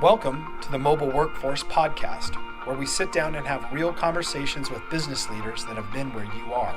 Welcome to the Mobile Workforce Podcast, where we sit down and have real conversations with business leaders that have been where you are.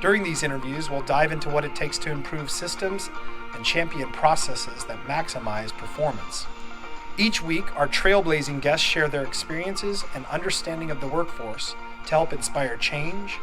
During these interviews, we'll dive into what it takes to improve systems and champion processes that maximize performance. Each week, our trailblazing guests share their experiences and understanding of the workforce to help inspire change,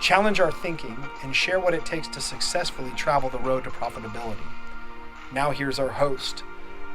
challenge our thinking, and share what it takes to successfully travel the road to profitability. Now here's our host,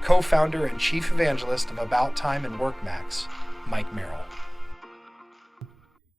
co-founder and chief evangelist of About Time and WorkMax, Mike Merrill.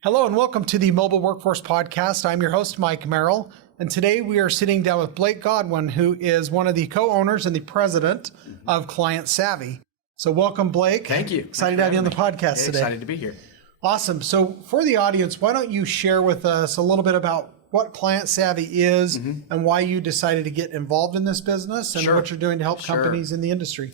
Hello and welcome to the Mobile Workforce Podcast. I'm your host, Mike Merrill, and today we are sitting down with Blake Godwin, who is one of the co-owners and the president of Client Savvy. So welcome, Blake. Thank you. Excited to have you on the podcast today. Excited to be here. Awesome. So for the audience, why don't you share with us a little bit about what Client Savvy is and why you decided to get involved in this business and what you're doing to help companies in the industry.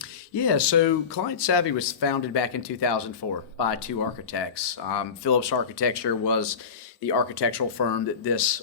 Yeah, so Client Savvy was founded back in 2004 by two architects. Phillips Architecture was the architectural firm that this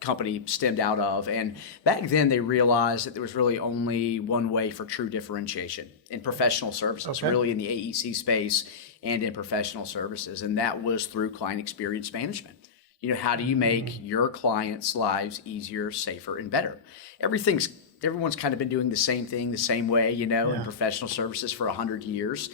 company stemmed out of. And back then they realized that there was really only one way for true differentiation in professional services, really in the AEC space and in professional services. And that was through client experience management. You know, how do you make your clients' lives easier, safer, and better? Everyone's kind of been doing the same thing the same way, in professional services for 100 years.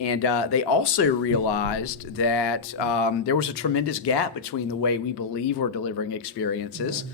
And they also realized that there was a tremendous gap between the way we believe we're delivering experiences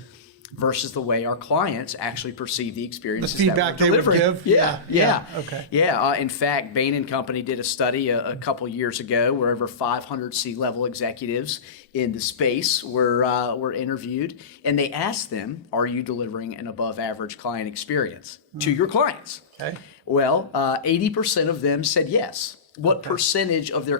versus the way our clients actually perceive the experiences. The feedback that we're delivering. They would give? Yeah. In fact, Bain & Company did a study a couple years ago where over 500 C-level executives in the space were interviewed, and they asked them, are you delivering an above average client experience to your clients? Okay. Well, 80% of them said yes. What percentage of their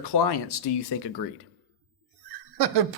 clients do you think agreed?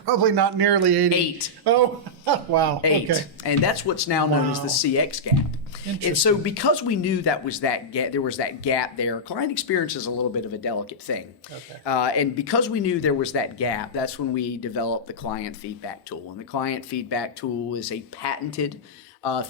Probably not nearly 80. 8. Oh, wow. 8. Okay. And that's what's now known as the CX gap. And so because we knew there was that gap there, client experience is a little bit of a delicate thing. Okay. And because we knew there was that gap, that's when we developed the client feedback tool. And the client feedback tool is a patented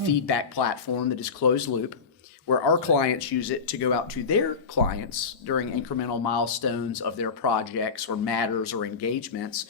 feedback platform that is closed loop, where our clients use it to go out to their clients during incremental milestones of their projects or matters or engagements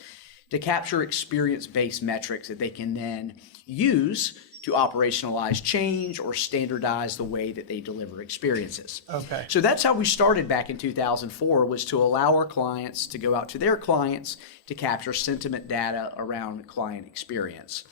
to capture experience-based metrics that they can then use to operationalize change or standardize the way that they deliver experiences. Okay. So that's how we started back in 2004, was to allow our clients to go out to their clients to capture sentiment data around client experience.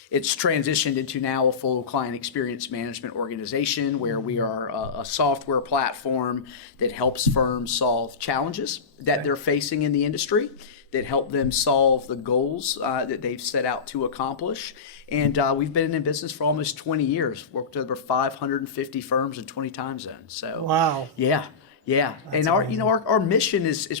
It's transitioned into now a full client experience management organization where we are a software platform that helps firms solve challenges that they're facing in the industry, that help them solve the goals that they've set out to accomplish. And we've been in business for almost 20 years, worked with over 550 firms in 20 time zones. So wow. Yeah. That's and amazing. our mission is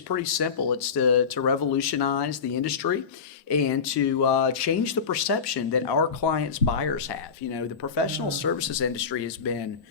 pretty simple. It's to revolutionize the industry and to change the perception that our clients' buyers have. The professional services industry has been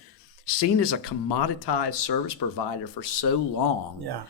seen as a commoditized service provider for so long. Yeah.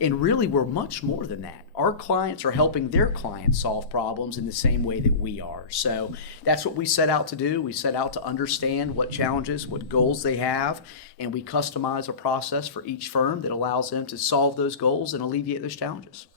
And really, we're much more than that. Our clients are helping their clients solve problems in the same way that we are. So that's what we set out to do. We set out to understand what challenges, what goals they have, and we customize a process for each firm that allows them to solve those goals and alleviate those challenges.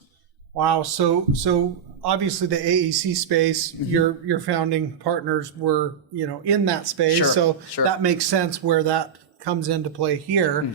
Wow. So obviously the AEC space, your founding partners were, in that space. Sure. That makes sense where that comes into play here.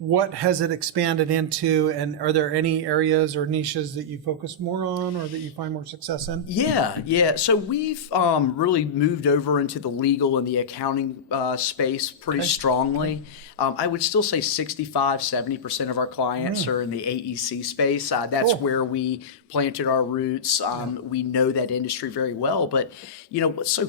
What has it expanded into, and are there any areas or niches that you focus more on or that you find more success in? Yeah. So we've really moved over into the legal and the accounting space pretty strongly. I would still say 65-70% of our clients are in the AEC space. That's where we planted our roots. We know that industry very well. But, what's so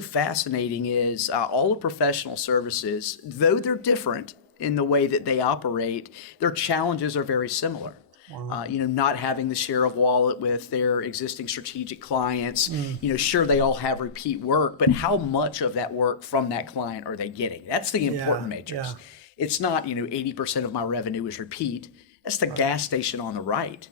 fascinating is all of professional services, though they're different in the way that they operate, their challenges are very similar. Wow. Not having the share of wallet with their existing strategic clients. Sure, they all have repeat work, but how much of that work from that client are they getting? That's the important matrix. Yeah. It's not, 80% of my revenue is repeat. That's the gas station on the right.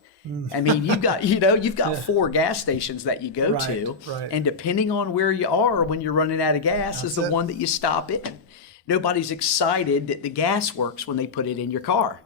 I mean, you've got 4 gas stations that you go to, and depending on where you are when you're running out of gas is the one that you stop in. Nobody's excited that the gas works when they put it in your car.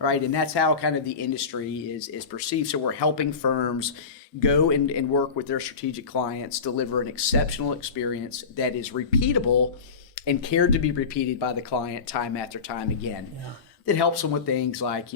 right? And that's how kind of the industry is perceived. So we're helping firms go and work with their strategic clients, deliver an exceptional experience that is repeatable and cared to be repeated by the client time after time again. Yeah. It helps them with things like,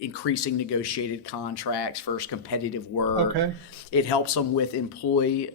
increasing negotiated contracts versus competitive work. Okay. It helps them with employee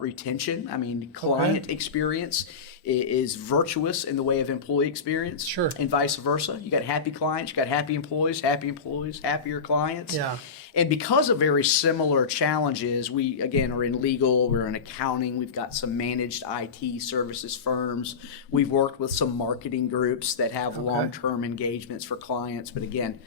retention. I mean, client experience is virtuous in the way of employee experience. Sure. And vice versa. You got happy clients, you got happy employees, happier clients. Yeah. And because of very similar challenges, we, again, are in legal, we're in accounting, we've got some managed IT services firms. We've worked with some marketing groups that have long-term engagements for clients. But again,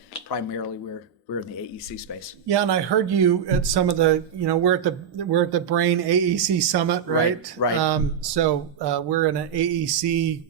primarily we're in the AEC space. Yeah, and I heard you at some of the, we're at the Brain AEC Summit, right? Right. So we're in an AEC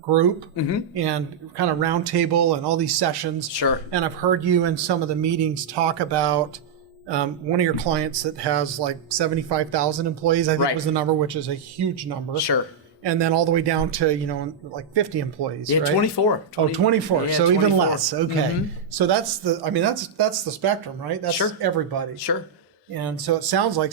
group and kind of roundtable and all these sessions. Sure. And I've heard you in some of the meetings talk about one of your clients that has like 75,000 employees, I think was the number, which is a huge number. Sure. And then all the way down to, like 50 employees, right? 24. 24. Yeah, so 24. even less. Okay. So that's the spectrum, right? That's everybody. Sure. And so it sounds like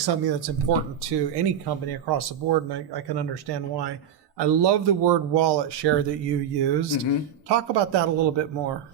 something that's important to any company across the board, and I can understand why. I love the word wallet share that you used. Talk about that a little bit more.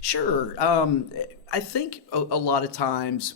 Sure. I think a lot of times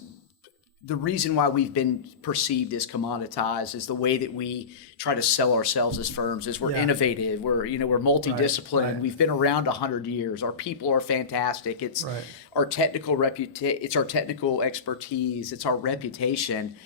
the reason why we've been perceived as commoditized is the way that we try to sell ourselves as firms is we're innovative, we're multidisciplined, right. We've been around 100 years, our people are fantastic, it's our technical it's our technical expertise, it's our reputation.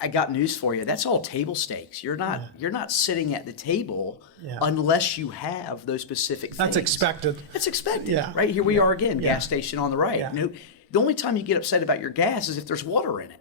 I got news for you, that's all table stakes. You're not sitting at the table unless you have those specific things. That's expected. That's expected, right? Here we are again, gas station on the right. Yeah. The only time you get upset about your gas is if there's water in it,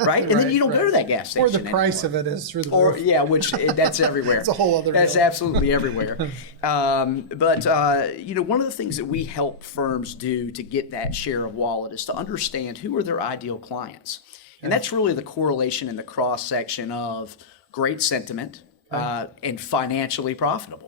right? And then you don't go to that gas station or the price anymore. of it is through the roof. Which that's everywhere. It's a whole other That's deal. absolutely everywhere. But one of the things that we help firms do to get that share of wallet is to understand who are their ideal clients. And that's really the correlation in the cross-section of great sentiment and financially profitable.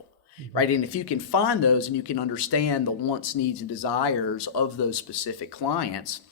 Right, and if you can find those and you can understand the wants, needs, and desires of those specific clients,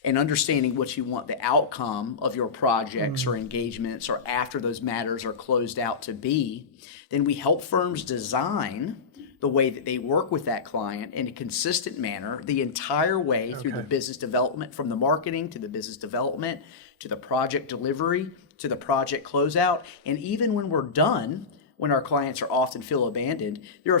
and understanding what you want the outcome of your projects or engagements or after those matters are closed out to be, then we help firms design the way that they work with that client in a consistent manner the entire way through the business development, from the marketing to the business development to the project delivery to the project closeout, and even when we're done. When our clients are often feel abandoned, there are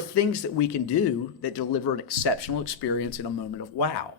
things that we can do that deliver an exceptional experience in a moment of wow.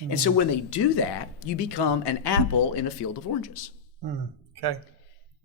And so when they do that, you become an apple in a field of oranges. Okay,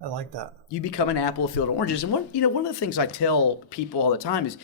I like that. You become an apple in a field of oranges. And one of the things I tell people all the time is,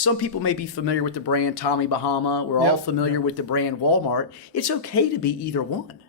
some people may be familiar with the brand Tommy Bahama. We're all familiar with the brand Walmart. It's okay to be either one.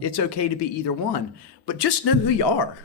It's okay to be either one. But just know who you are.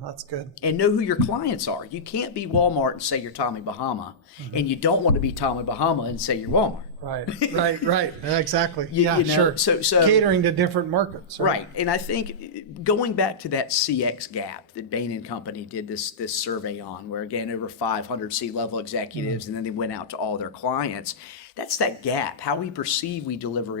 That's good. And know who your clients are. You can't be Walmart and say you're Tommy Bahama, and you don't want to be Tommy Bahama and say you're Walmart. Right. Exactly. Sure. So catering to different markets. Right. And I think going back to that CX gap that Bain and Company did this survey on, where again over 500 C-level executives, and then they went out to all their clients. That's that gap. How we perceive we deliver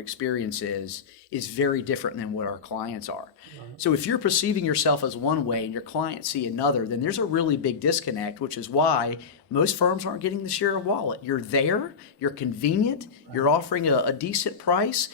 experiences is very different than what our clients are. So if you're perceiving yourself as one way and your clients see another, then there's a really big disconnect, which is why most firms aren't getting the share of wallet. You're there, you're convenient, you're offering a decent price,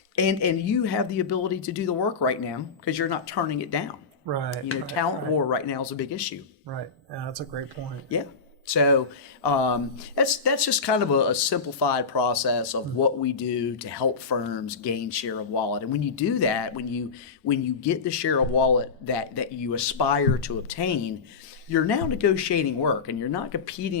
and you have the ability to do the work right now because you're not turning it down. Right. Talent war right now is a big issue. Right. Yeah, that's a great point. Yeah. So that's just kind of a simplified process of what we do to help firms gain share of wallet. And when you do that, when you get the share of wallet that you aspire to obtain, you're now negotiating work and you're not competing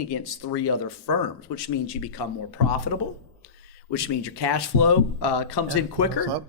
against 3 other firms, which means you become more profitable, which means your cash flow comes in quicker,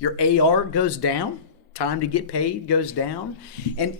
your AR goes down. Time to get paid goes down. And,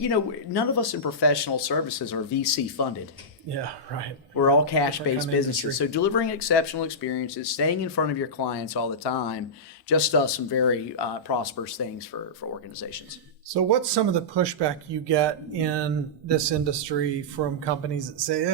none of us in professional services are VC funded. Yeah, right. We're all cash-based businesses. So delivering exceptional experiences, staying in front of your clients all the time, just does some very prosperous things for organizations. So what's some of the pushback you get in this industry from companies that say,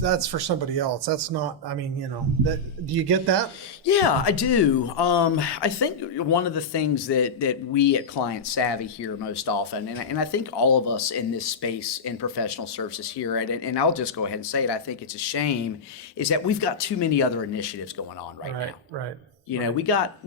that's for somebody else. That's not, do you get that? Yeah, I do. I think one of the things that we at Client Savvy hear most often, and I think all of us in this space in professional services hear it, and I'll just go ahead and say it, I think it's a shame, is that we've got too many other initiatives going on right now. Right. We got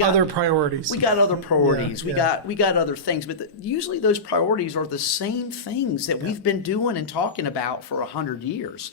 other priorities. We got other priorities. Yeah, We got other things, but usually those priorities are the same things that we've been doing and talking about for 100 years.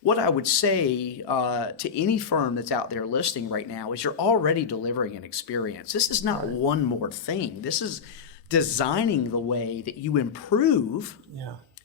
What I would say to any firm that's out there listening right now is you're already delivering an experience. This is not one more thing. This is designing the way that you improve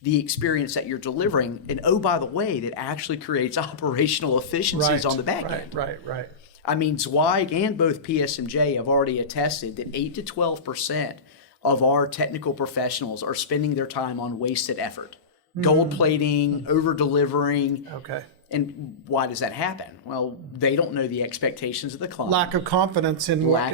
the experience that you're delivering. And oh, by the way, that actually creates operational efficiencies on the back end. Right. I mean, Zweig and both PSMJ have already attested that 8 to 12% of our technical professionals are spending their time on wasted effort, gold plating, over delivering. Okay. And why does that happen? Well, they don't know the expectations of the client. Lack of confidence in what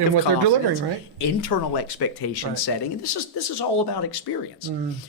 they're delivering, right? Internal expectation setting, and this is all about experience.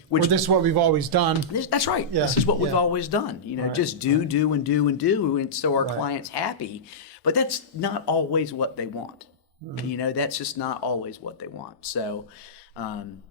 Which, or this is what we've always done. That's right. Yeah. This is what we've always done. Just do, and so our client's happy. But that's not always what they want. That's just not always what they want. So,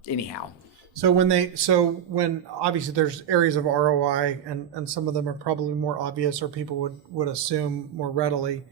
anyhow. So when obviously there's areas of ROI and some of them are probably more obvious or people would assume more readily,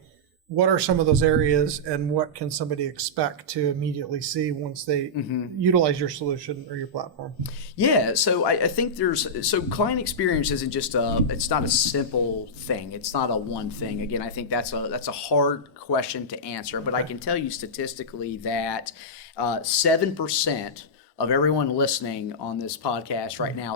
what are some of those areas and what can somebody expect to immediately see once they utilize your solution or your platform? Yeah, so I think so client experience isn't just it's not a simple thing. It's not a one thing. Again, I think that's a hard question to answer, but I can tell you statistically that 7% of everyone listening on this podcast right now,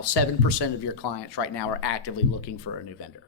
7% of your clients right now are actively looking for a new vendor.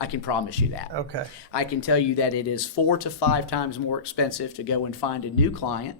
I can promise you that. Okay. I can tell you that it is 4 to 5 times more expensive to go and find a new client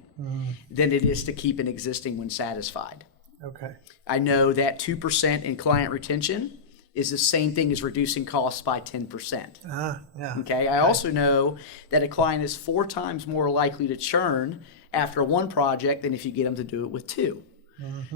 than it is to keep an existing one satisfied. Okay. I know that 2% in client retention is the same thing as reducing costs by 10%. Yeah. Okay. I also know that a client is 4 times more likely to churn after one project than if you get them to do it with 2.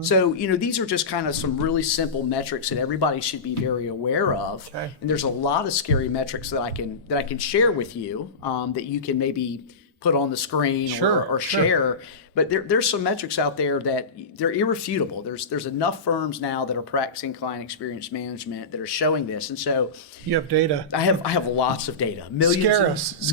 So, these are just kind of some really simple metrics that everybody should be very aware of. Okay. And there's a lot of scary metrics that I can share with you that you can maybe put on the screen or share. But there's some metrics out there that they're irrefutable. There's enough firms now that are practicing client experience management that are showing this. And so you have data. I have lots of data. Scare us.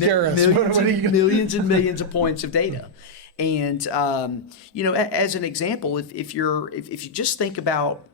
Millions and millions of points of data. And as an example, if you just think about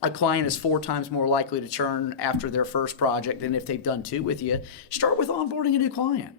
a client is 4 times more likely to churn after their first project than if they've done 2 with you, start with onboarding a new client.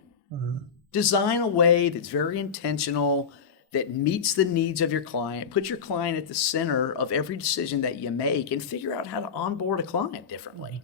Design a way that's very intentional, that meets the needs of your client. Put your client at the center of every decision that you make and figure out how to onboard a client differently.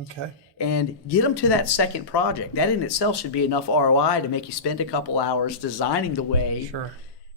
Okay. And get them to that second project. That in itself should be enough ROI to make you spend a couple hours designing the way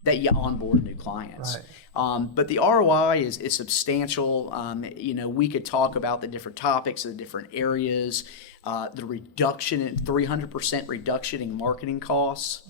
that you onboard new clients. Right. But the ROI is substantial. We could talk about the different topics, the different areas, the reduction in 300% reduction in marketing costs.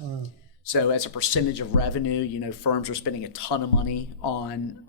So as a percentage of revenue, firms are spending a ton of money on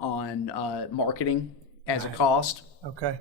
marketing as a cost. Okay.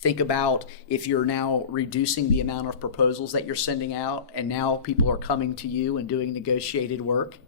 Think about if you're now reducing the amount of proposals that you're sending out, and now people are coming to you and doing negotiated work.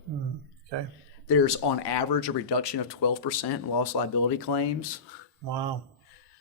Okay. There's on average a reduction of 12% in loss liability claims. Wow.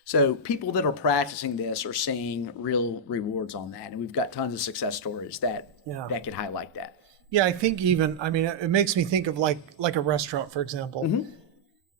So people that are practicing this are seeing real rewards on that, and we've got tons of success stories that can highlight that. Yeah, I think it makes me think of like a restaurant, for example.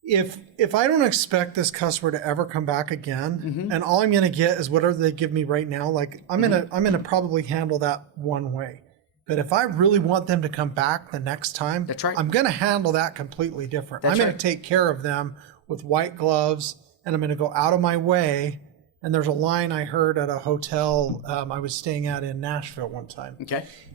If I don't expect this customer to ever come back again, and all I'm going to get is whatever they give me right now, like I'm gonna probably handle that one way. But if I really want them to come back the next time, that's right. I'm going to handle that completely different. I'm going to take care of them with white gloves, and I'm going to go out of my way. And there's a line I heard at a hotel I was staying at in Nashville one time. Okay.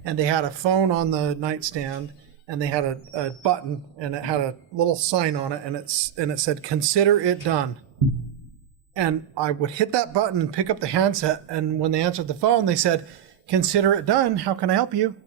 And they had a phone on the nightstand, and they had a button, and it had a little sign on it, and it said, "Consider it done." And I would hit that button and pick up the handset, and when they answered the phone, they said, "Consider it done. How can I help you?"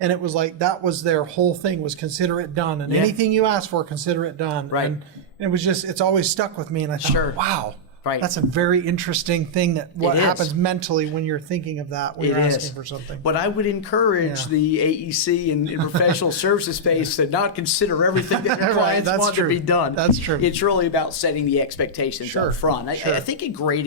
And it was like, that was their whole thing, was consider it done. And anything you ask for, consider it done. Right. And it was just, it's always stuck with me. And I thought, wow, that's a very interesting thing, that what happens mentally when you're thinking of that, when you're asking for something. But I would encourage the AEC and professional services space to not consider everything that your clients want to be done. That's true. It's really about setting the expectations up front. I think a great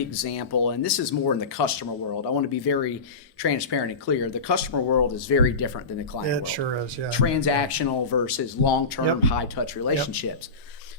example, and this is more in the customer world, I want to be very transparent and clear. The customer world is very different than the client world. It sure is, Transactional versus long-term, high-touch relationships.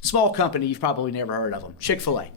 Small company, you've probably never heard of them. Chick-fil-A.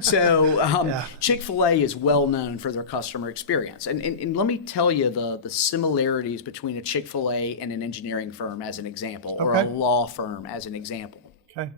So Chick-fil-A is well known for their customer experience. And let me tell you the similarities between a Chick-fil-A and an engineering firm as an example, or a law firm as an example. Okay.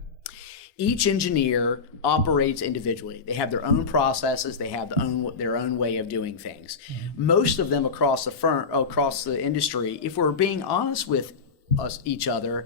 Each engineer operates individually. They have their own processes. They have their own way of doing things. Most of them across the industry, if we're being honest with each other,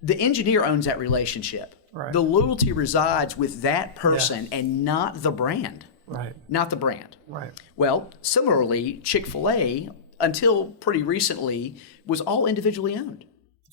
the engineer owns that relationship. Right. The loyalty resides with that person and not the brand. Right. Not the brand. Right. Well, similarly, Chick-fil-A, until pretty recently, was all individually owned.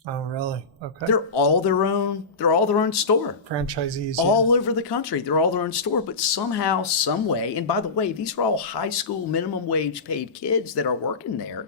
Oh, really? Okay. They're all their own store. Franchisees. All over the country. They're all their own store. But somehow, some way, and by the way, these are all high school minimum wage paid kids that are working there,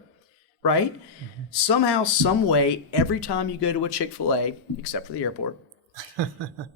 right? Somehow, some way, every time you go to a Chick-fil-A, except for the airport,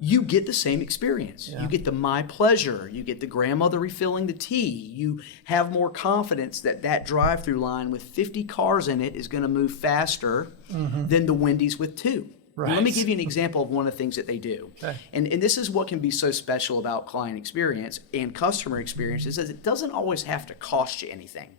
you get the same experience. You get the my pleasure. You get the grandmother refilling the tea. You have more confidence that drive-through line with 50 cars in it is going to move faster than the Wendy's with 2. Right. Let me give you an example of one of the things that they do. Okay. And this is what can be so special about client experience and customer experience, is that it doesn't always have to cost you anything.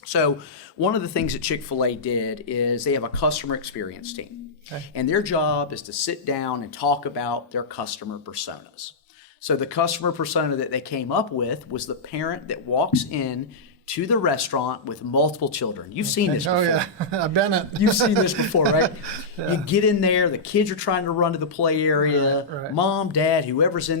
So one of the things that Chick-fil-A did is they have a customer experience team. Okay. And their job is to sit down and talk about their customer personas. So the customer persona that they came up with was the parent that walks in to the restaurant with multiple children. You've seen this before. Oh, yeah. I've been it. You've seen this before, right? You get in there, the kids are trying to run to the play area. Right. Mom, dad, whoever's in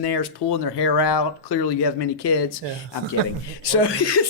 there is pulling their hair out. Clearly you have many kids. Yeah. I'm kidding.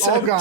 All gone.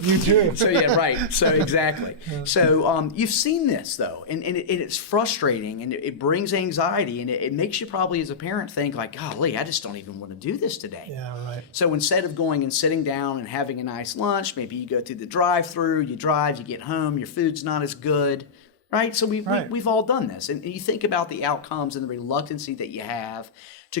You too. So, yeah, right. So, exactly. So, you've seen this, though, and it's frustrating, and it brings anxiety, and it makes you probably as a parent think like, golly, I just don't even want to do this today. Yeah, right. So instead of going and sitting down and having a nice lunch, maybe you go through the drive-through, you drive, you get home, your food's not as good, right? So we've all done this. And you think about the outcomes and the reluctancy that you have to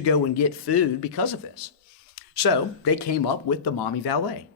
go and get food because of this. So they came up with the mommy valet.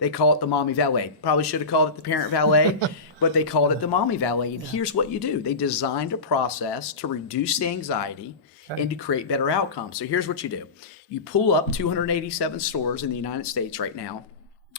They call it the mommy valet. Probably should have called it the parent valet, but they called it the mommy valet. And here's what you do. They designed a process to reduce the anxiety and to create better outcomes. So here's what you do. You pull up 287 stores in the United States right now.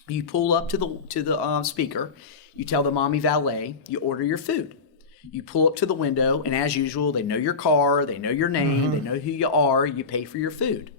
You pull up to the speaker, you tell the mommy valet, you order your food. You pull up to the window, and as usual, they know your car, they know your name, they know who you are, you pay for your food.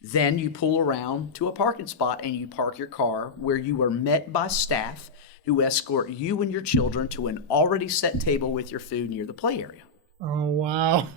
Then you pull around to a parking spot and you park your car, where you are met by staff who escort you and your children to an already set table with your food near the play area. Oh, wow.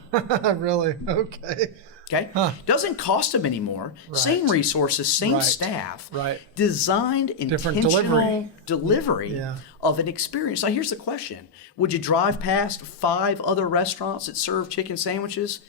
Really? Okay. Okay? Doesn't cost them anymore. Right. Same resources, same staff. Right. Designed intentional delivery of an experience. Now, here's the question. Would you drive past 5 other restaurants that serve chicken sandwiches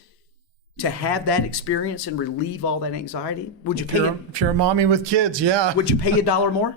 to have that experience and relieve all that anxiety? Would you pay if you're a mommy with kids, yeah. Would you pay $1 more?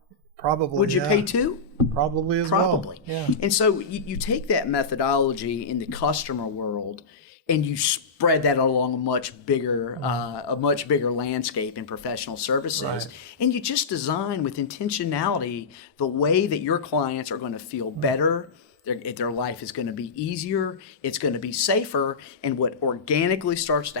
Probably. Would you pay $2? Probably as well. Probably. Yeah. And so you take that methodology in the customer world and you spread that along a much bigger landscape in professional services, and you just design with intentionality the way that your clients are going to feel better. Their life is going to be easier. It's going to be safer. And what organically starts to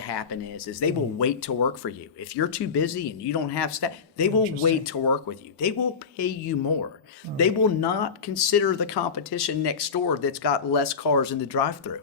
happen is they will wait to work for you. If you're too busy and you don't have staff, they will wait to work with you. They will pay you more. They will not consider the competition next door that's got less cars in the drive-thru.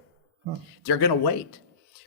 They're going to wait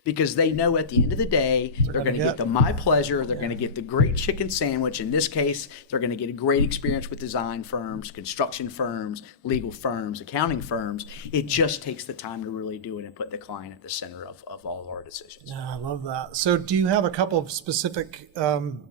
because they know at the end of the day, they're going to get the my pleasure. They're going to get the great chicken sandwich. In this case, they're going to get a great experience with design firms, construction firms, legal firms, accounting firms. It just takes the time to really do it and put the client at the center of all of our decisions. Yeah, I love that. So do you have a couple of specific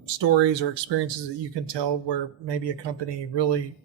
stories or experiences that you can tell where maybe a company really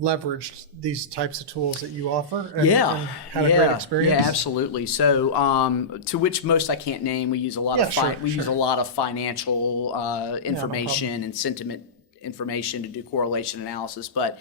leveraged these types of tools that you offer and had a great Yeah, experience? absolutely. So, to which most I can't name. We use a lot of use a lot of financial information and sentiment information to do correlation analysis. But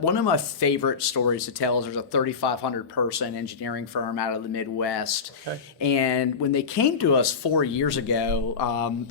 one of my favorite stories to tell is there's a 3,500 person engineering firm out of the Midwest. Okay. And when they came to us 4 years ago,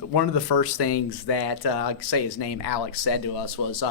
one of the first things that, say his name, Alex, said to us was,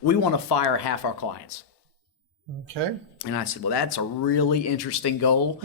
we want to fire half our clients. Okay. And I said, well, that's a really interesting goal.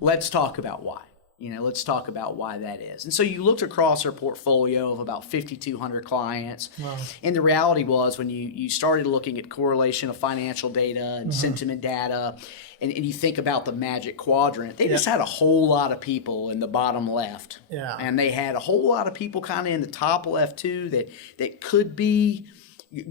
Let's talk about why. Let's talk about why that is. And so you looked across our portfolio of about 5,200 clients. Wow. And the reality was when you started looking at correlation of financial data and sentiment data, and you think about the magic quadrant, they just had a whole lot of people in the bottom left. Yeah. And they had a whole lot of people kind of in the top left too that could be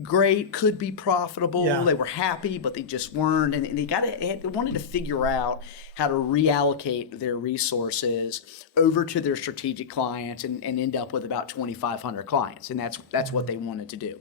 great, could be profitable. Yeah. They were happy, but they just weren't, and they wanted to figure out how to reallocate their resources over to their strategic clients and end up with about 2,500 clients, and that's what they wanted to do.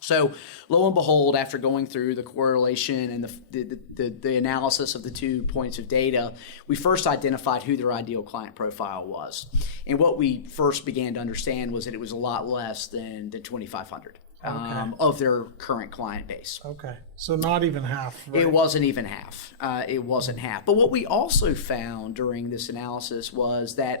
So lo and behold, after going through the correlation and the analysis of the 2 points of data, we first identified who their ideal client profile was, and what we first began to understand was that it was a lot less than 2,500. Of their current client base. Okay, so not even half. Right? It wasn't even half. It wasn't half. But what we also found during this analysis was that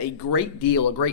a great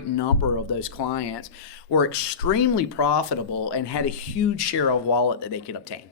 number of those clients were extremely profitable and had a huge share of wallet that they could obtain.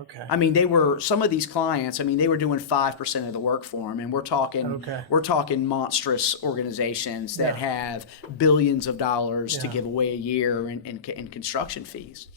Okay. I mean, some of these clients, they were doing 5% of the work for them, and we're talking monstrous organizations that have billions of dollars to give away a year in construction fees.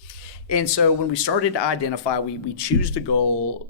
And so when we started to identify, we chose a goal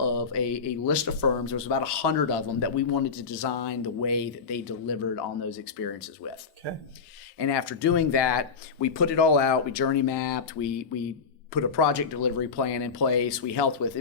of a list of firms. There was about 100 of them that we wanted to design the way that they delivered on those experiences with. Okay. And after doing that, we put it all out, we journey mapped, we put a project delivery plan in place, we helped with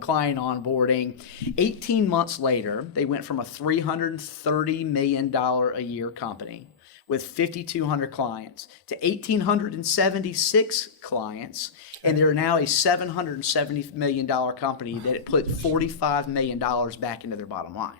client onboarding. 18 months later, they went from a $330 million a year company with 5,200 clients to 1,876 clients, and they're now a $770 million company that put $45 million back into their bottom line.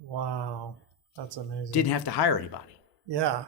Wow, that's amazing. Didn't have to hire anybody. Yeah.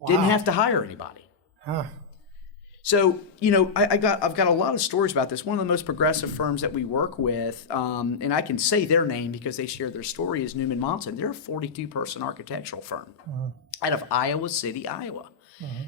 Wow. Didn't have to hire anybody. Huh. So, I've got a lot of stories about this. One of the most progressive firms that we work with, and I can say their name because they share their story, is Newman Monson. They're a 42-person architectural firm out of Iowa City, Iowa.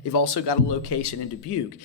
They've also got a location in Dubuque.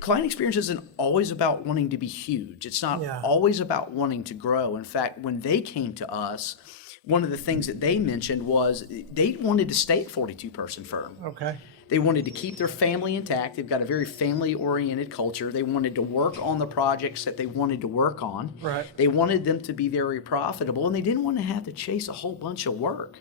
Client experience isn't always about wanting to be huge. It's not always about wanting to grow. In fact, when they came to us, one of the things that they mentioned was they wanted to stay a 42-person firm. Okay. They wanted to keep their family intact. They've got a very family-oriented culture. They wanted to work on the projects that they wanted to work on. Right. They wanted them to be very profitable, and they didn't want to have to chase a whole bunch of work.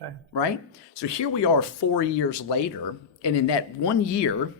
Okay. Right? So here we are 4 years later, and in that 1 year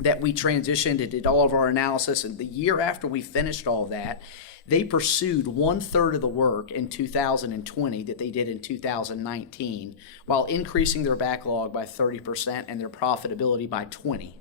that we transitioned and did all of our analysis, and the year after we finished all that, they pursued 1/3 of the work in 2020 that they did in 2019, while increasing their backlog by 30% and their profitability by 20%.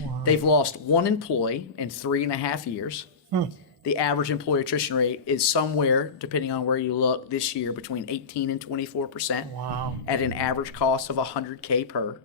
Wow. They've lost one employee in 3.5 years. The average employee attrition rate is somewhere, depending on where you look, this year between 18 and 24%. Wow. At an average cost of $100K per.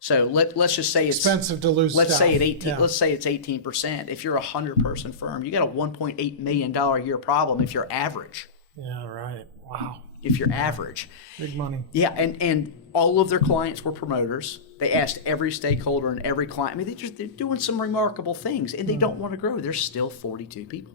So let's just say it's expensive to lose. Let's staff. say it 18. Yeah. Let's say it's 18%. If you're a 100-person firm, you got a $1.8 million a year problem if you're average. Yeah, right. Wow. If you're average. Big money. Yeah, and all of their clients were promoters. They asked every stakeholder and every client. They're doing some remarkable things, and they don't want to grow. There's still 42 people.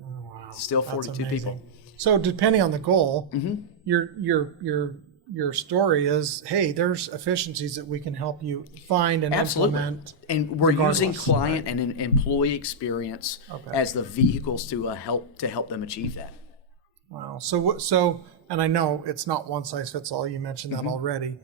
Oh, wow. Still 42 people. So depending on the goal, your story is, hey, there's efficiencies that we can help you find and implement. And we're using client and employee experience as the vehicles to help them achieve that. Wow. So, and I know it's not one size fits all. You mentioned that already.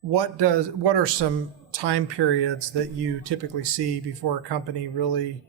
What are some time periods that you typically see before a company really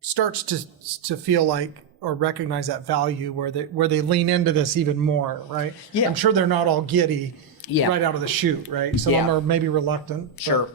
starts to feel like or recognize that value where they lean into this even more, right? Yeah. I'm sure they're not all giddy right out of the chute, right? Some of them are maybe reluctant. Sure.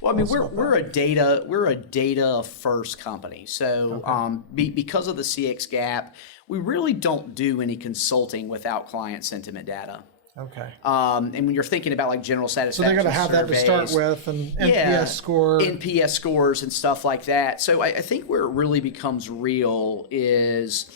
Well, I mean, we're a data first company. So because of the CX gap, we really don't do any consulting without client sentiment data. Okay. And when you're thinking about like general satisfaction, so they're going to have surveys, that to start with, and NPS scores and stuff like that. So I think where it really becomes real is,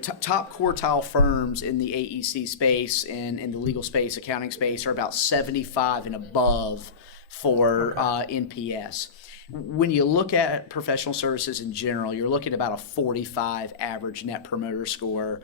top quartile firms in the AEC space and in the legal space, accounting space are about 75 and above for NPS. When you look at professional services in general, you're looking at about a 45 average net promoter score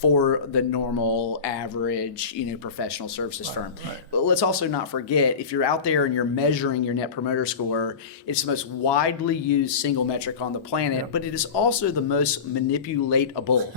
for the normal average, professional services firm. Right. But let's also not forget, if you're out there and you're measuring your net promoter score, it's the most widely used single metric on the planet, but it is also the most manipulatable.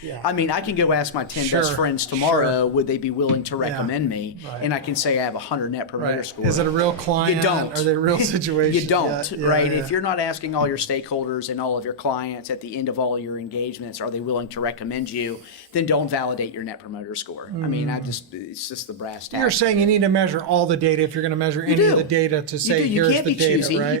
Yeah. I mean, I can go ask my 10 best friends tomorrow, would they be willing to recommend me? Right. And I can say I have a 100 net promoter score. Is it a real client? You don't. Are they real situation? You don't, right? If you're not asking all your stakeholders and all of your clients at the end of all your engagements, are they willing to recommend you, then don't validate your net promoter score. I mean, it's just the brass tacks. You're saying you need to measure all the data if you're going to measure any of the data to say you here's can't the be data, choosy. right? You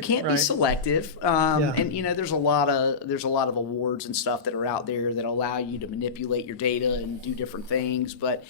can't be selective. And there's a lot of awards and stuff that are out there that allow you to manipulate your data and do different things, but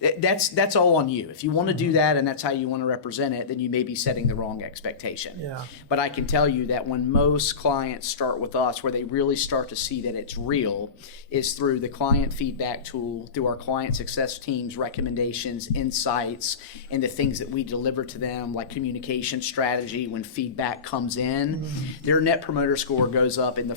that's all on you. If you want to do that and that's how you want to represent it, then you may be setting the wrong expectation. Yeah. But I can tell you that when most clients start with us, where they really start to see that it's real, is through the client feedback tool, through our client success team's recommendations, insights, and the things that we deliver to them, like communication strategy when feedback comes in. Their net promoter score goes up in the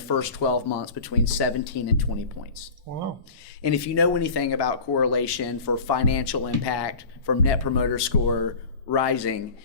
first 12 months between 17 and 20 points. Wow. And if you know anything about correlation for financial impact from net promoter score rising,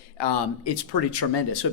it's pretty tremendous. So it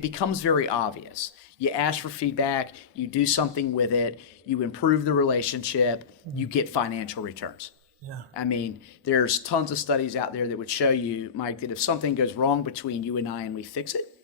becomes very obvious. You ask for feedback, you do something with it, you improve the relationship, you get financial returns. Yeah. I mean, there's tons of studies out there that would show you, Mike, that if something goes wrong between you and I and we fix it,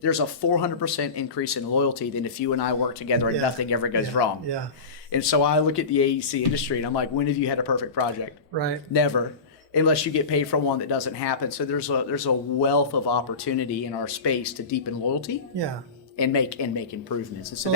there's a 400% increase in loyalty than if you and I work together and nothing ever goes wrong. Yeah. And so I look at the AEC industry and I'm like, when have you had a perfect project? Right. Never, unless you get paid for one that doesn't happen. So there's a wealth of opportunity in our space to deepen loyalty. Yeah. And make improvements. And so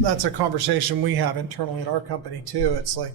that's a conversation we have internally at our company too. It's like,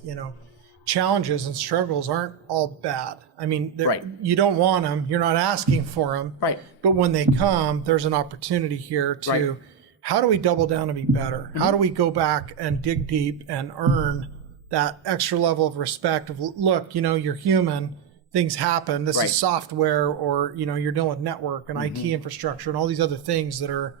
challenges and struggles aren't all bad. I mean, you don't want them. You're not asking for them. Right. But when they come, there's an opportunity here to, how do we double down and be better? How do we go back and dig deep and earn that extra level of respect of, look, you're human. Things happen. This is software, or, you're dealing with network and IT infrastructure and all these other things that are,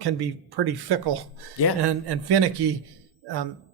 can be pretty fickle and finicky.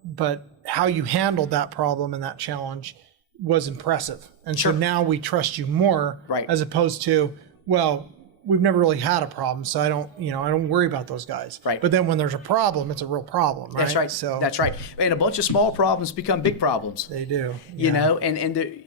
But how you handled that problem and that challenge was impressive. And so now we trust you more, as opposed to, well, we've never really had a problem, so I don't worry about those guys. Right. But then when there's a problem, it's a real problem, right? That's right. So that's right. And a bunch of small problems become big problems. They do.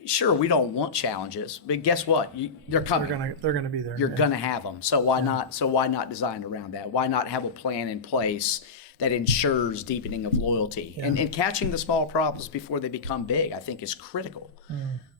Sure, we don't want challenges, but guess what? They're coming. They're gonna be there. You're gonna have them. So why not? So why not design around that? Why not have a plan in place that ensures deepening of loyalty and catching the small problems before they become big? I think is critical.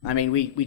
I mean, we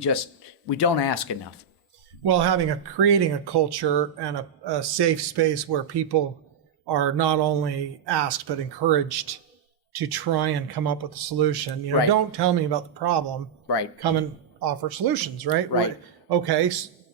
don't ask enough. Well, creating a culture and a safe space where people are not only asked but encouraged to try and come up with a solution. Don't tell me about the problem. Right. Come and offer solutions. Right. Right. Okay.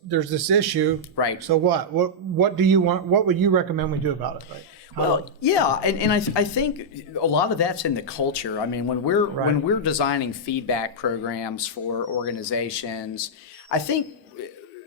There's this issue. Right. So what do you want? What would you recommend we do about it? Right. Well, yeah, and I think a lot of that's in the culture. I mean, when we're designing feedback programs for organizations, I think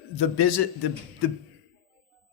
the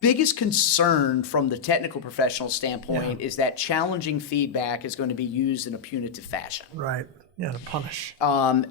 biggest concern from the technical professional standpoint is that challenging feedback is going to be used in a punitive fashion. Right. Yeah, to punish.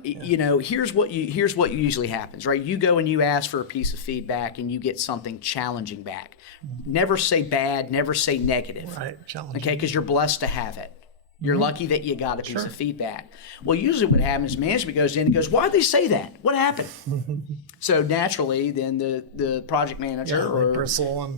Here's what usually happens, right? You go and you ask for a piece of feedback and you get something challenging back. Never say bad, never say negative. Right, challenging. Okay, because you're blessed to have it. You're lucky that you got a piece of feedback. Well, usually what happens, management goes in and goes, why'd they say that? What happened? So naturally, then the project manager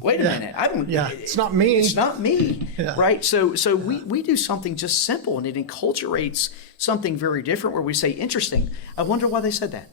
wait a minute, I don't. Yeah, it's not me. It's not me, right? So we do something just simple, and it enculturates something very different, where we say, interesting. I wonder why they said that.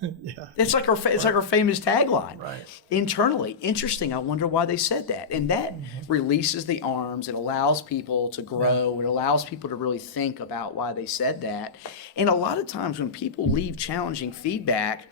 Yeah. It's like our famous tagline. Right. Internally, interesting. I wonder why they said that. And that releases the arms. It allows people to grow. It allows people to really think about why they said that. And a lot of times when people leave challenging feedback,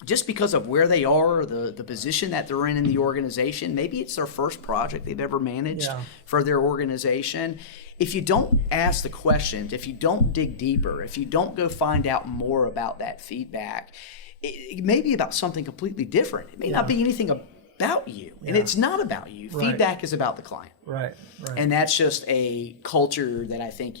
just because of where they are, the position that they're in the organization, maybe it's their first project they've ever managed for their organization. If you don't ask the questions, if you don't dig deeper, if you don't go find out more about that feedback, it may be about something completely different. It may not be anything about you, and it's not about you. Right. Feedback is about the client. Right. And that's just a culture that I think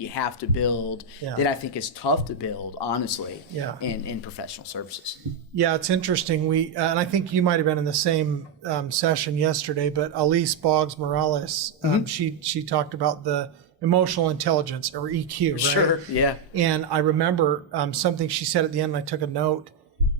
you have to build, that I think is tough to build, honestly, in professional services. Yeah, it's interesting. We and I think you might have been in the same session yesterday, but Elise Boggs Morales, she talked about the emotional intelligence, or EQ, right? Sure, yeah. And I remember something she said at the end, and I took a note.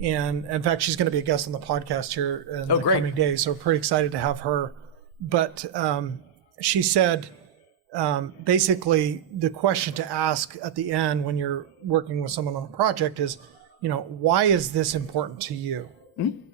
And in fact, she's going to be a guest on the podcast here in the coming days, so we're pretty excited to have her. But she said, basically, the question to ask at the end when you're working with someone on a project is, why is this important to you?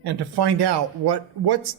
And to find out what's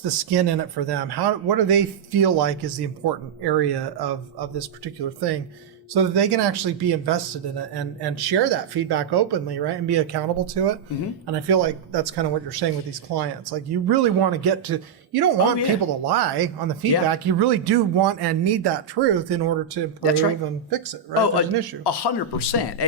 the skin in it for them. What do they feel like is the important area of this particular thing, so that they can actually be invested in it and share that feedback openly, right? And be accountable to it. And I feel like that's kind of what you're saying with these clients. Like, you really want to get to, you don't want people to lie on the feedback. You really do want and need that truth in order to improve and fix it, right? There's an issue. 100%.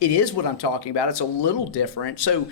It is what I'm talking about. It's a little different. So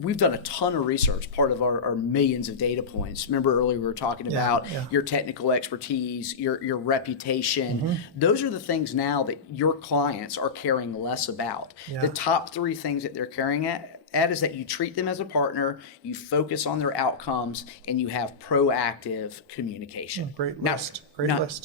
we've done a ton of research, part of our millions of data points. Remember earlier we were talking about your technical expertise, your reputation. Those are the things now that your clients are caring less about. The top 3 things that they're caring at is that you treat them as a partner, you focus on their outcomes, and you have proactive communication. Great list.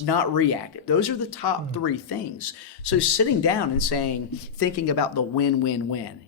Not reactive. Those are the top 3 things. So sitting down and thinking about the win-win-win.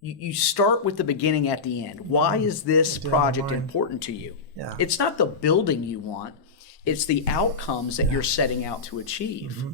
You start with the beginning at the end. Why is this project important to you? It's not the building you want. It's the outcomes that you're setting out to achieve.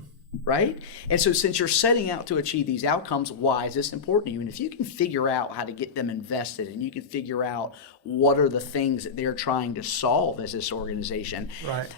Right? And so since you're setting out to achieve these outcomes, why is this important to you? And if you can figure out how to get them invested, and you can figure out what are the things that they're trying to solve as this organization,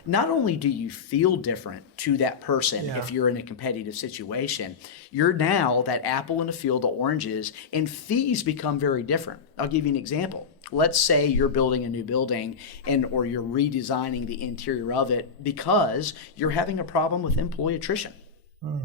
not only do you feel different to that person if you're in a competitive situation, you're now that apple in a field of oranges, and fees become very different. I'll give you an example. Let's say you're building a new building or you're redesigning the interior of it because you're having a problem with employee attrition.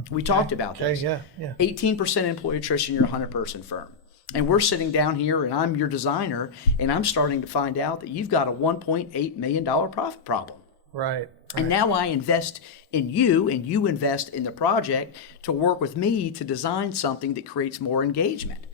We talked about this. 18% employee attrition, you're a 100-person firm. And we're sitting down here, and I'm your designer, and I'm starting to find out that you've got a $1.8 million profit problem. Right. And now I invest in you, and you invest in the project to work with me to design something that creates more engagement.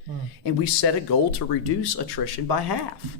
And we set a goal to reduce attrition by half.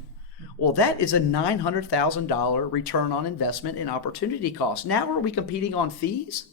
Well, that is a $900,000 return on investment in opportunity cost. Now are we competing on fees?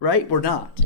Right? We're not.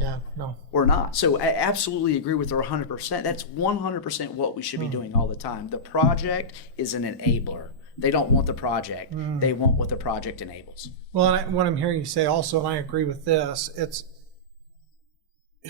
We're not. So I absolutely agree with her 100%. That's 100% what we should be doing all the time. The project is an enabler. They don't want the project. They want what the project enables. Well, and what I'm hearing you say also, and I agree with this, it's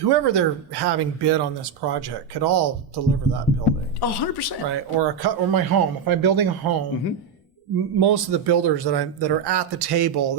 whoever they're having bid on this project could all deliver that building. 100%. Right. Or my home. If I'm building a home, most of the builders that are at the table,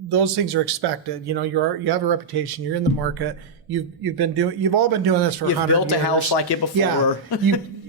those things are expected. You have a reputation. You're in the market. You've all been doing this for 100 years. You've built a house like it before.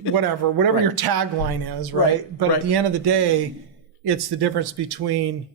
Whatever your tagline is, right? But at the end of the day, it's the difference between,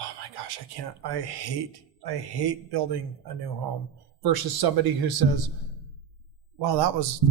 oh my gosh, I hate building a new home, versus somebody who says, wow, that was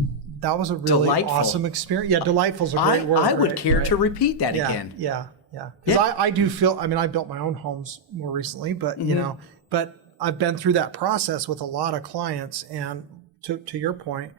a really awesome experience. Yeah, delightful is a great word. I would care to repeat that again. Yeah. Because I do feel, I built my own homes more recently, but but I've been through that process with a lot of clients. And to your point,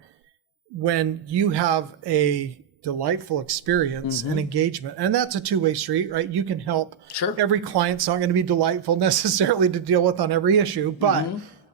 when you have a delightful experience and engagement, and that's a two-way street, right? You can help. Sure. Every client's not going to be delightful necessarily to deal with on every issue, but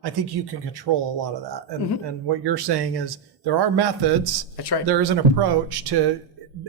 I think you can control a lot of that. And what you're saying is there are methods. That's right. There is an approach to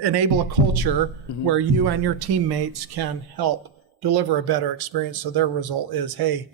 enable a culture where you and your teammates can help deliver a better experience. So their result is, hey,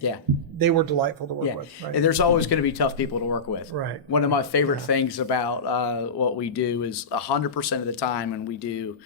they were delightful to work with. Right? And there's always going to be tough people to work with. Right. One of my favorite things about what we do is 100% of the time when we do,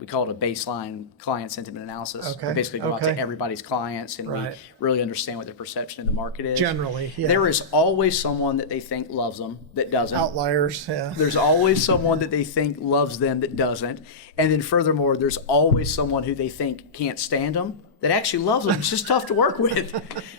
we call it a baseline client sentiment analysis. Okay. We basically go out to everybody's clients and we really understand what their perception of the market is. Generally, There is always someone that they think loves them that doesn't. Outliers, yeah. There's always someone that they think loves them that doesn't. And then furthermore, there's always someone who they think can't stand them that actually loves them. It's just tough to work with.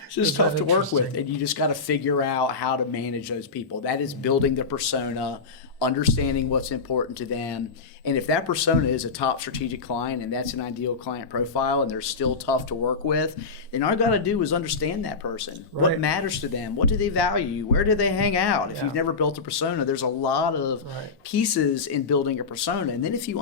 It's just tough to work with. And you just got to figure out how to manage those people. That is building the persona, understanding what's important to them. And if that persona is a top strategic client and that's an ideal client profile and they're still tough to work with, then all you got to do is understand that person. What matters to them? What do they value? Where do they hang out? If you've never built a persona, there's a lot of pieces in building a persona. And then if you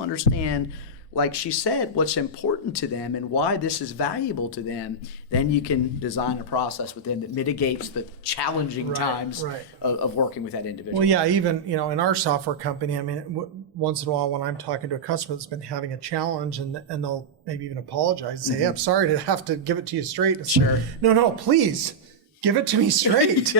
understand, like she said, what's important to them and why this is valuable to them, then you can design a process with them that mitigates the challenging times of working with that individual. Well, yeah, even, in our software company, I mean, once in a while when I'm talking to a customer that's been having a challenge and they'll maybe even apologize and say, hey, I'm sorry to have to give it to you straight. It's like, no, please. Give it to me straight.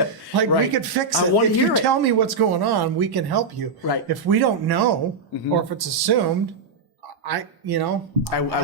We could fix it. If you tell me what's going on, we can help you. If we don't know or if it's assumed, I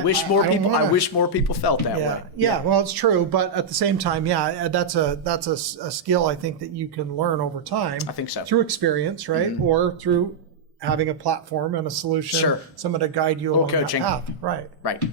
wish more people. I wish more people felt that way. Yeah, well, it's true, but at the same time, that's a skill I think that you can learn over time. I think so. Through experience, right, or through having a platform and a solution, someone to guide you along that path. Right.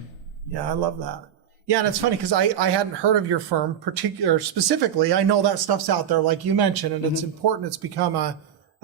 Yeah, I love that. Yeah, and it's funny because I hadn't heard of your firm specifically. I know that stuff's out there, like you mentioned, and it's important. It's become a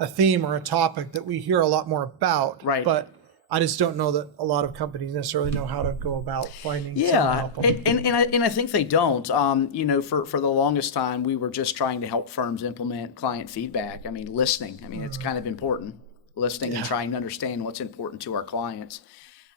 theme or a topic that we hear a lot more about. Right. But I just don't know that a lot of companies necessarily know how to go about finding someone to help them. And I think they don't. For the longest time, we were just trying to help firms implement client feedback. I mean, listening. I mean, it's kind of important. Listening and trying to understand what's important to our clients.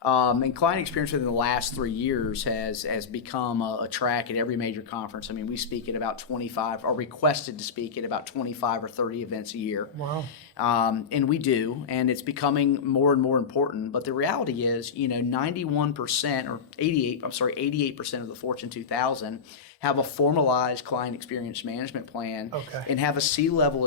And client experience within the last 3 years has become a track at every major conference. I mean, we speak at about 25, or requested to speak at about 25 or 30 events a year. Wow. And we do, and it's becoming more and more important. But the reality is, 91% or 88% of the Fortune 2000 have a formalized client experience management plan and have a C-level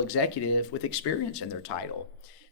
executive with experience in their title.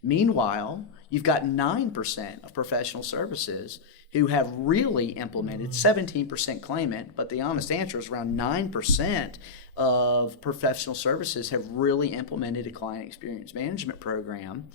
Meanwhile, you've got 9% of professional services who have really implemented, 17% claim it, but the honest answer is around 9% of professional services have really implemented a client experience management program.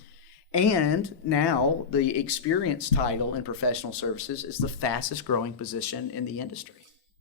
And now the experience title in professional services is the fastest growing position in the industry.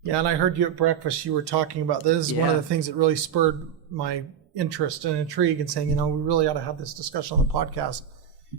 Yeah, and I heard you at breakfast, you were talking about this. One of the things that really spurred my interest and intrigue and saying, we really ought to have this discussion on the podcast.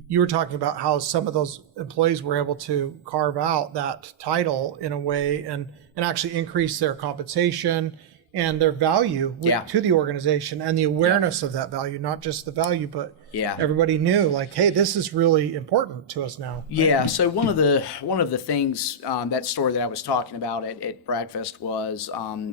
You were talking about how some of those employees were able to carve out that title in a way and actually increase their compensation and their value to the organization and the awareness of that value, not just the value, but everybody knew like, hey, this is really important to us now. Yeah. So one of the things, that story that I was talking about at breakfast was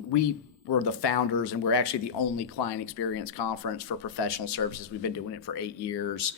we were the founders, and we're actually the only client experience conference for professional services. We've been doing it for 8 years.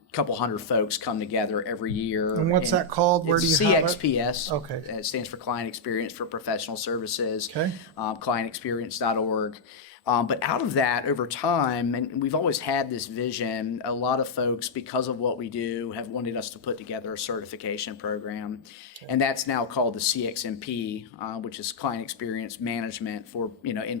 Couple hundred folks come together every year. And what's that called? Where do you have it? CXPS. Okay. It stands for Client Experience for Professional Services. Okay. Clientexperience.org. But out of that, over time, and we've always had this vision, a lot of folks, because of what we do, have wanted us to put together a certification program. Okay. And that's now called the CXMP, which is Client Experience Management for, in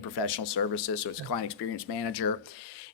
professional services. So it's Client Experience Manager.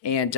And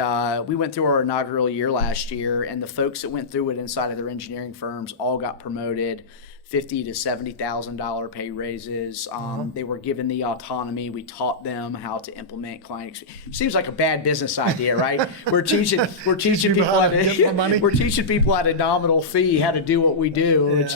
we went through our inaugural year last year, and the folks that went through it inside of their engineering firms all got promoted. $50,000 to $70,000 pay raises. They were given the autonomy. We taught them how to implement client experience. Seems like a bad business idea, right? We're teaching people how to get money. We're teaching people at a nominal fee how to do what we do.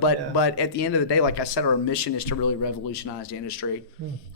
But at the end of the day, like I said, our mission is to really revolutionize the industry.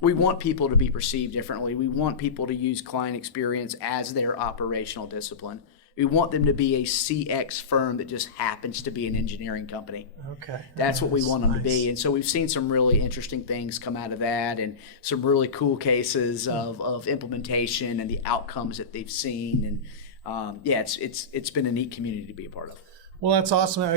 We want people to be perceived differently. We want people to use client experience as their operational discipline. We want them to be a CX firm that just happens to be an engineering company. Okay. That's what we want them to be. And so we've seen some really interesting things come out of that and some really cool cases of implementation and the outcomes that they've seen. And it's been a neat community to be a part of. Well, that's awesome. I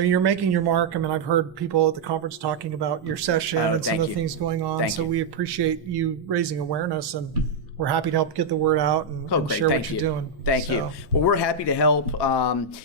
mean, you're making your mark. I mean, I've heard people at the conference talking about your session and some of the things going on. So we appreciate you raising awareness, and we're happy to help get the word out and share what you're doing. Thank you. Well, we're happy to help.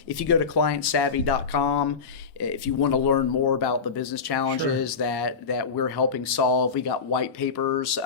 If you go to clientsavvy.com, if you want to learn more about the business challenges that we're helping solve, we got white papers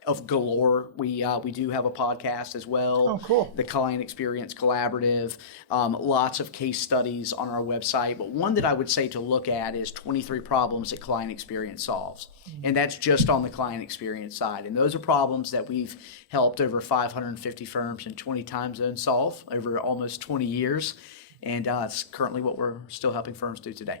of galore. We do have a podcast as well. Oh, cool. The Client Experience Collaborative. Lots of case studies on our website. But one that I would say to look at is 23 problems that Client Experience solves. And that's just on the client experience side. And those are problems that we've helped over 550 firms in 20 time zones solve over almost 20 years. And it's currently what we're still helping firms do today.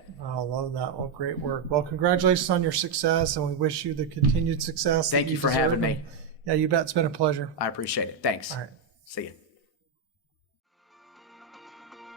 I love that. Well, great work. Well, congratulations on your success, and we wish you the continued success. Thank you for having me. Yeah, you bet. It's been a pleasure. I appreciate it. Thanks. All right. See you.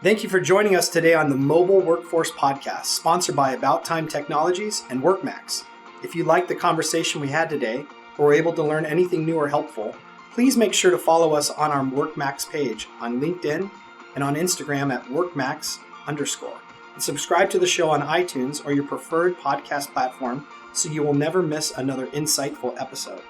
Thank you for joining us today on the Mobile Workforce Podcast, sponsored by About Time Technologies and WorkMax. If you liked the conversation we had today, or were able to learn anything new or helpful, please make sure to follow us on our WorkMax page on LinkedIn and on Instagram at WorkMax_. And subscribe to the show on iTunes or your preferred podcast platform so you will never miss another insightful episode.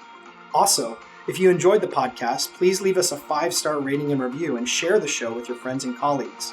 Also, if you enjoyed the podcast, please leave us a 5-star rating and review and share the show with your friends and colleagues.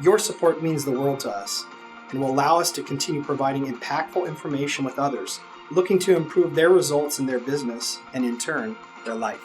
Your support means the world to us and will allow us to continue providing impactful information with others looking to improve their results in their business and, in turn, their life.